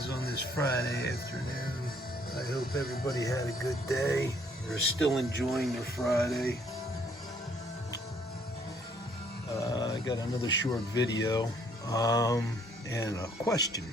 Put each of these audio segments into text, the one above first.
guys on this Friday afternoon. I hope everybody had a good day. They're still enjoying their Friday. I got another short video and a question.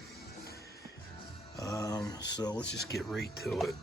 So let's just get right to it.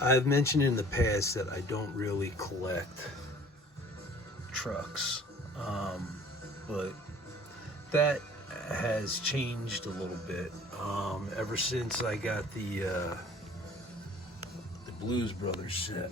I've mentioned in the past that I don't really collect trucks, but that has changed a little bit ever since I got the Blues Brothers set.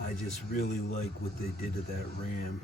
I just really like what they did to that Ram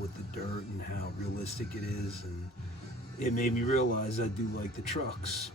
with the dirt and how realistic it is, and it made me realize I do like the trucks.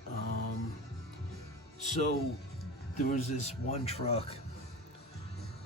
So there was this one truck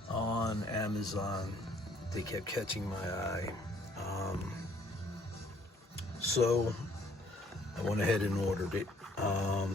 on Amazon. They kept catching my eye. So I went ahead and ordered it.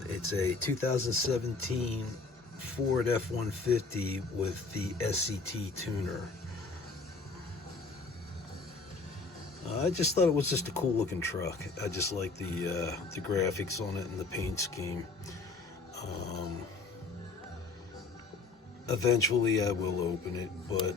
It's a 2017 Ford F150 with the Sct Tuner. I just thought it was just a cool looking truck. I just like the graphics on it and the paint scheme. Eventually I will open it, but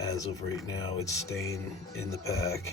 as of right now it's staying in the pack.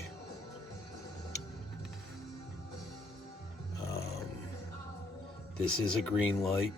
This is a Greenlight.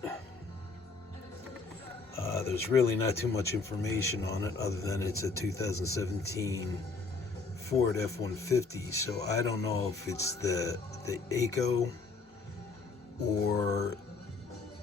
There's really not too much information on it other than it's a 2017 Ford F150, so I don't know if it's the Eco or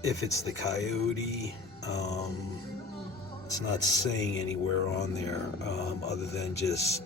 if it's the Coyote. It's not saying anywhere on there other than just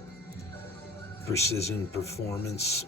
precision performance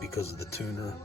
because of the tuner.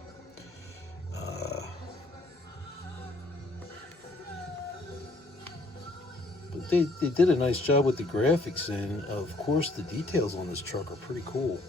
But they did a nice job with the graphics, and of course the details on this truck are pretty cool.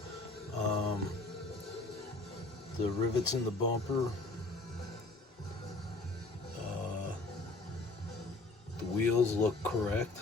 The rivets in the bumper, the wheels look correct.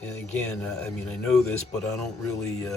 And again, I mean, I know this, but I don't really,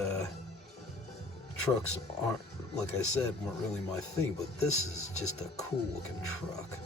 trucks aren't, like I said, weren't really my thing, but this is just a cool looking truck.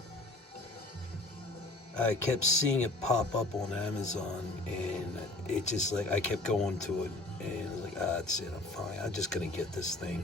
I kept seeing it pop up on Amazon, and it just like, I kept going to it, and I was like, that's it, I'm fine, I'm just gonna get this thing.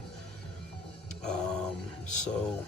So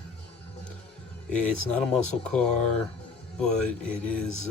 it's not a muscle car, but it is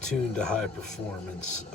tuned to high performance.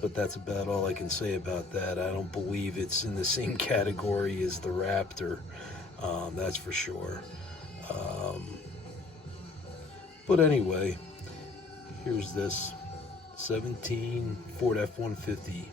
But that's about all I can say about that. I don't believe it's in the same category as the Raptor, that's for sure. But anyway, here's this 17 Ford F-150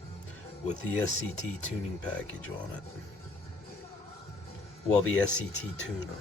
with the SCT tuning package on it. Well, the SCT Tuner,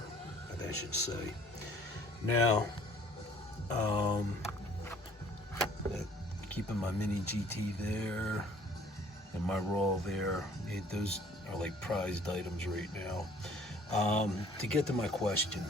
I should say. Now, keeping my Mini GT there and my Raw there. Those are like prized items right now. To get to my question.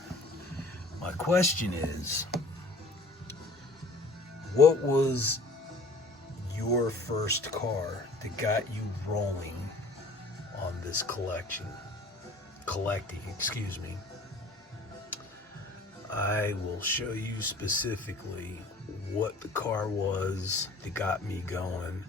My question is, what was your first car that got you rolling on this collecting, excuse me. I will show you specifically what the car was that got me going,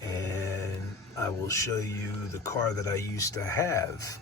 and I will show you the car that I used to have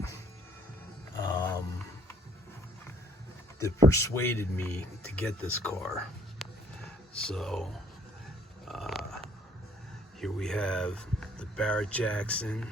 that persuaded me to get this car. So here we have the Barrett Jackson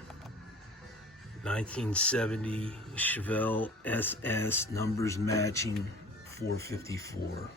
1970 Chevelle Ss, numbers matching, 454.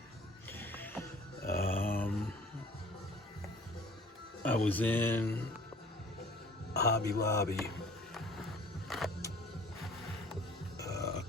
I was in Hobby Lobby a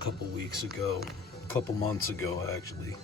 couple months ago actually,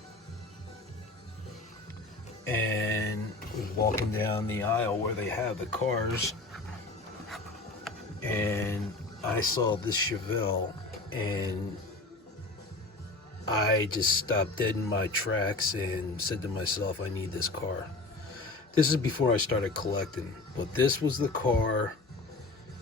and was walking down the aisle where they have the cars, and I saw this Chevelle, and I just stopped dead in my tracks and said to myself, I need this car. This is before I started collecting, but this was the car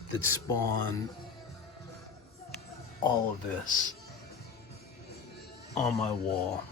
that spawned all of this on my wall.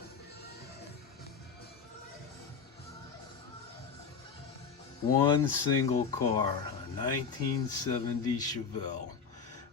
One single car, a 1970 Chevelle.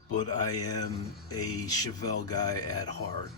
But I am a Chevelle guy at heart,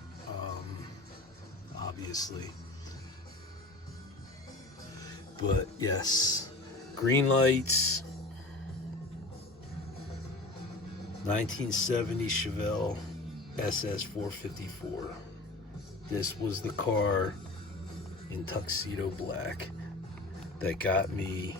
obviously. But yes, Greenlight's 1970 Chevelle Ss 454. This was the car in tuxedo black that got me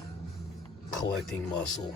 collecting muscle.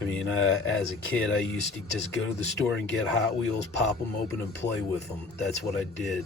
I mean, as a kid, I used to just go to the store and get Hot Wheels, pop them open, and play with them. That's what I did.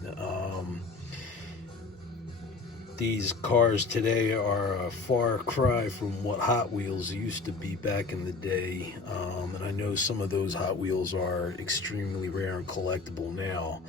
These cars today are a far cry from what Hot Wheels used to be back in the day. And I know some of those Hot Wheels are extremely rare and collectible now.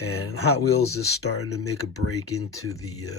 And Hot Wheels is starting to make a break into the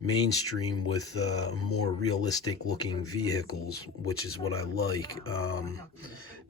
mainstream with more realistic looking vehicles, which is what I like.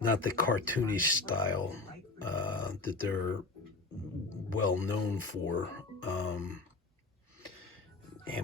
Not the cartoonish style that they're well known for.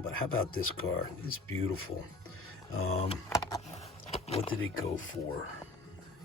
But how about this car? It's beautiful. What did it go for?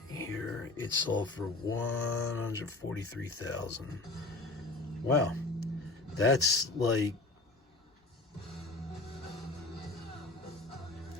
Here it sold for $143,000. Wow, that's like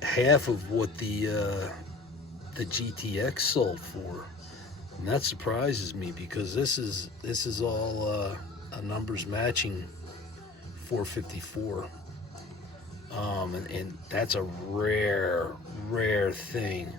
half of what the GTX sold for, and that surprises me because this is all a numbers matching 454, and that's a rare thing.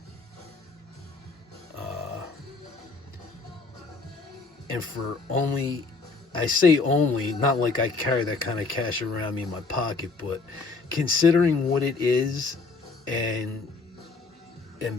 And for only, I say only, not like I carry that kind of cash around me in my pocket, but considering what it is and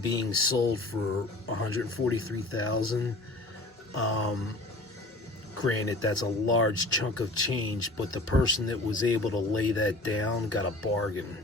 being sold for $143,000, granted that's a large chunk of change, but the person that was able to lay that down got a bargain.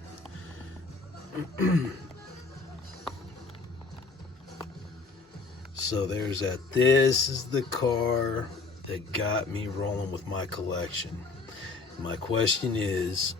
So there's that. This is the car that got me rolling with my collection. My question is,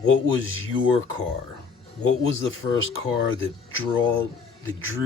what was your car? What was the first car that drew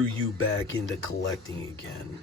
you back into collecting again?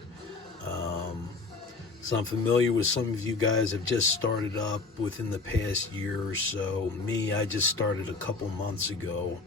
So I'm familiar with some of you guys have just started up within the past year or so. Me, I just started a couple months ago.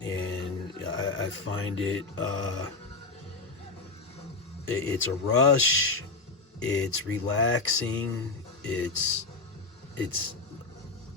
And I find it's a rush, it's relaxing, it's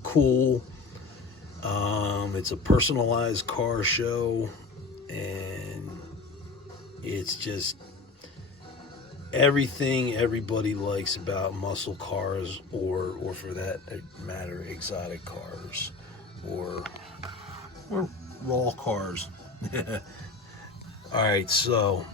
cool, it's a personalized car show, and it's just everything everybody likes about muscle cars, or for that matter, exotic cars, or raw cars. All right, so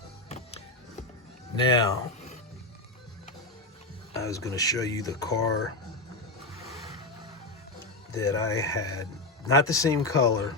now I was going to show you the car that I had, not the same color,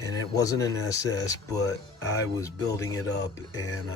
and it wasn't an SS, but I was building it up, and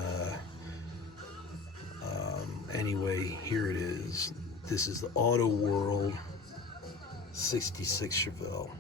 anyway, here it is. This is the Auto World 66 Chevelle.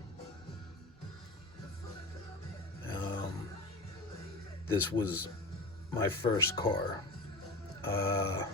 This was my first car. I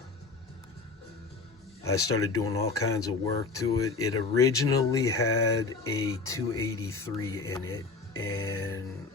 started doing all kinds of work to it. It originally had a 283 in it, and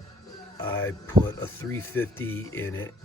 I put a 350 in it,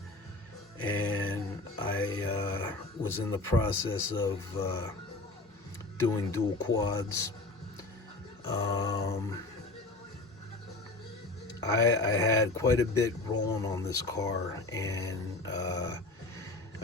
and I was in the process of doing dual quads. I had quite a bit rolling on this car, and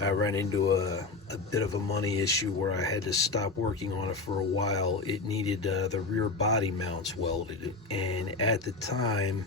I ran into a bit of a money issue where I had to stop working on it for a while. It needed the rear body mounts welded, and at the time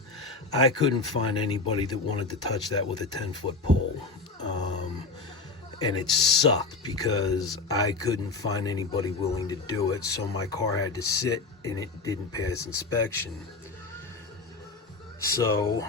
I couldn't find anybody that wanted to touch that with a 10-foot pole. and it sucked because I couldn't find anybody willing to do it, so my car had to sit and it didn't pass inspection. So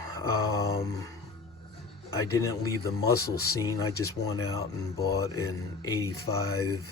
I didn't leave the muscle scene. I just went out and bought an 85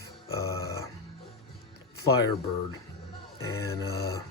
Firebird and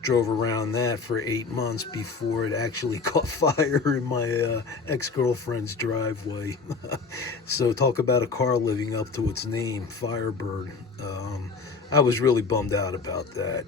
drove around that for 8 months before it actually caught fire in my ex-girlfriend's driveway. So talk about a car living up to its name, Firebird. I was really bummed out about that.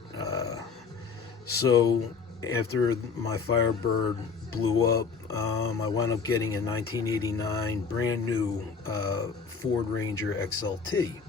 So after my Firebird blew up, I wound up getting a 1989 brand new Ford Ranger XLT.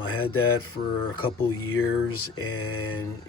I had that for a couple years, and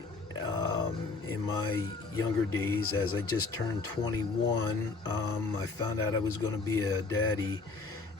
in my younger days, as I just turned 21, I found out I was going to be a daddy,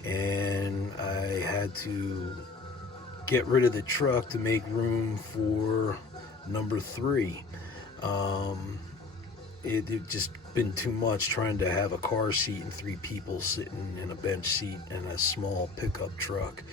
and I had to get rid of the truck to make room for number 3. It just been too much trying to have a car seat and 3 people sitting in a bench seat in a small pickup truck.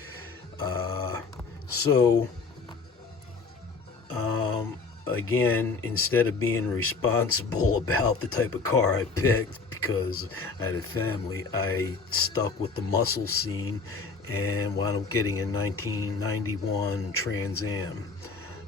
Again, instead of being responsible about the type of car I picked because I had a family, I stuck with the muscle scene and wound up getting a 1991 Trans Am.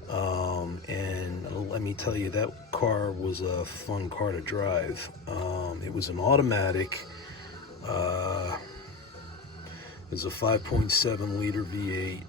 And let me tell you, that car was a fun car to drive. It was an automatic. It was a 5.7 liter V8,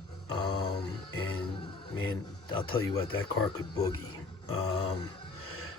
and man, I'll tell you what, that car could boogie.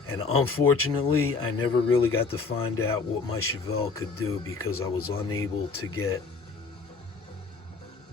And unfortunately, I never really got to find out what my Chevelle could do because I was unable to get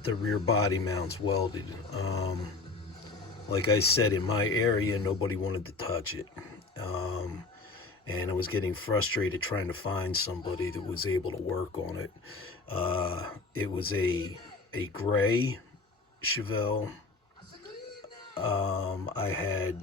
the rear body mounts welded. Like I said, in my area, nobody wanted to touch it. And I was getting frustrated trying to find somebody that was able to work on it. It was a gray Chevelle. I had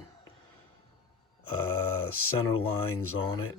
center lines on it.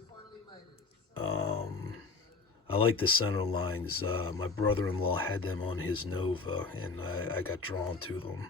I like the center lines. My brother-in-law had them on his Nova, and I got drawn to them.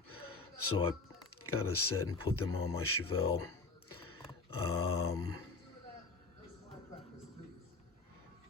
So I got a set and put them on my Chevelle.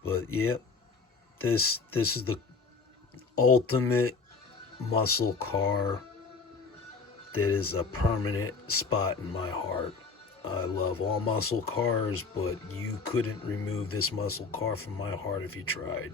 But yep, this is the ultimate muscle car that is a permanent spot in my heart. I love all muscle cars, but you couldn't remove this muscle car from my heart if you tried.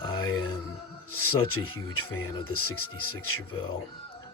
I am such a huge fan of the 66 Chevelle.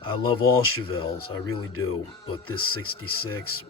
I love all Chevelles, I really do, but this 66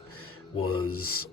was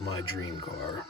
my dream car.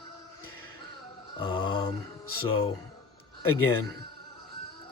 So again,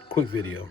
quick video.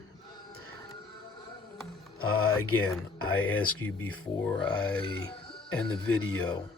Again, I ask you before I end the video,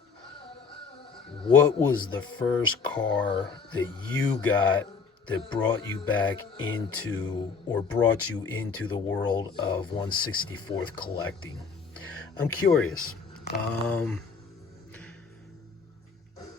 what was the first car that you got that brought you back into, or brought you into the world of 164th collecting? I'm curious.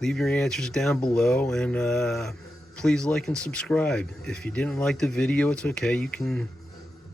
Leave your answers down below, and please like and subscribe. If you didn't like the video, it's okay. You can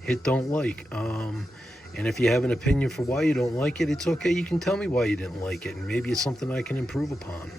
hit don't like. And if you have an opinion for why you don't like it, it's okay. You can tell me why you didn't like it, and maybe it's something I can improve upon.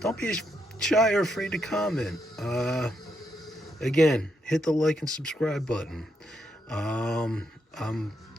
Don't be shy or afraid to comment. Again, hit the like and subscribe button.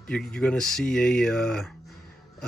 You're gonna see a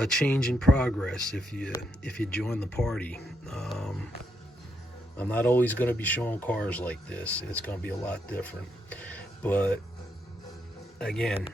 change in progress if you join the party. I'm not always going to be showing cars like this. It's going to be a lot different. But again,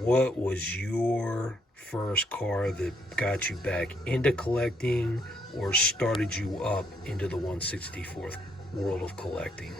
what was your first car that got you back into collecting or started you up into the 164th world of collecting?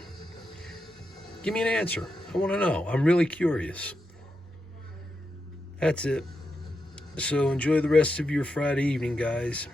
Give me an answer. I want to know. I'm really curious. That's it. So enjoy the rest of your Friday evening, guys.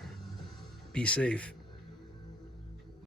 Be safe.